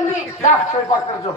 जाईन मी. जा स्वयंपाक करतो.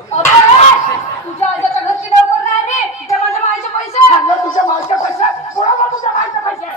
तुझ्या आईच्या घरची लवकर नाही मी. ते माझ्या मायचे पैसे. खाल्लं तुझ्या मायचे पैसे. बुडवलं तुझ्या मायचे पैसे.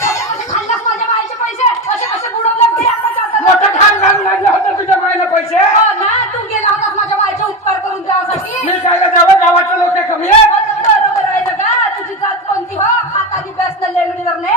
खाल्लास माझ्या मायचे पैसे. असे कसे बुडवले बाई आताच्या आता. मोठं खान घालून लागलं होतं तुझ्या मायने पैसे. हो ना, तू गेला होतास माझ्या मायचे उपकार करून द्यासाठी. मी काय द्यावं, गावाचे लोक कमी आहेत. बरोबर आहे का? तुझी जात कोणती हो? हाताने बॅसनं लेंगडीवर ने.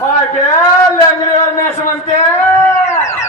बाय बे, लंगडीवर नाही असं म्हणते.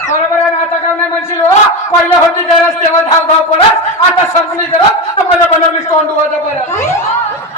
बरोबर आहे ना? आता काय नाही म्हणशील हो? पहिलं होती गरज तेव्हा धाव पडत, आता संपली करत तर मला बनवली तोंड धुवायचं परत.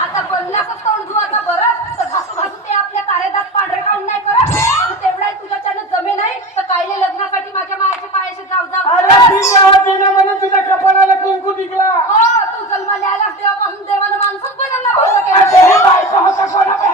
आता बोलण्यासच तोंड धुवायचा बरं. तर घासू ते आपल्या कार्यदात पांढरे काढून नाही करत. आणि तेवढाही तुझ्याच्यानं जमे नाही तर कायले लग्नासाठी माझ्या मायाच्या पायाशी जाऊ अरे ती ना म्हणून तुझ्या कपाळाला कुंकू टिकला. हो, तू जन्माला आलास तेव्हापासून देवानं माणसंच बनवला होता. अरे हे बायको होता कोणा बे?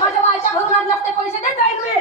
माझ्या मायच्या घरून आणल्यास ते पैसे दे जाईल मी.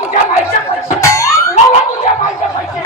तुझ्या मायचे पैसे, तुझ्या मायचे पैसे.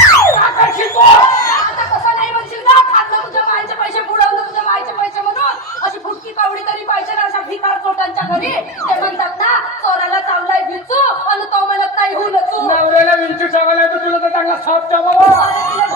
आता कसं नाही म्हणशील का? खाल्लं तुझ्या मायचे पैसे, बुडवलं तुझ्या मायचे पैसे म्हणून. अशी फुटकी कावडी तरी पाहिजे ना अशा भिकार चोटांच्या घरी. ते म्हणतात ना, चोराला चावलाय विचू आणि तो म्हणत नाही हुन चू. नवऱ्याला विंचू चावला तर तुला तर चांगला साप चावला.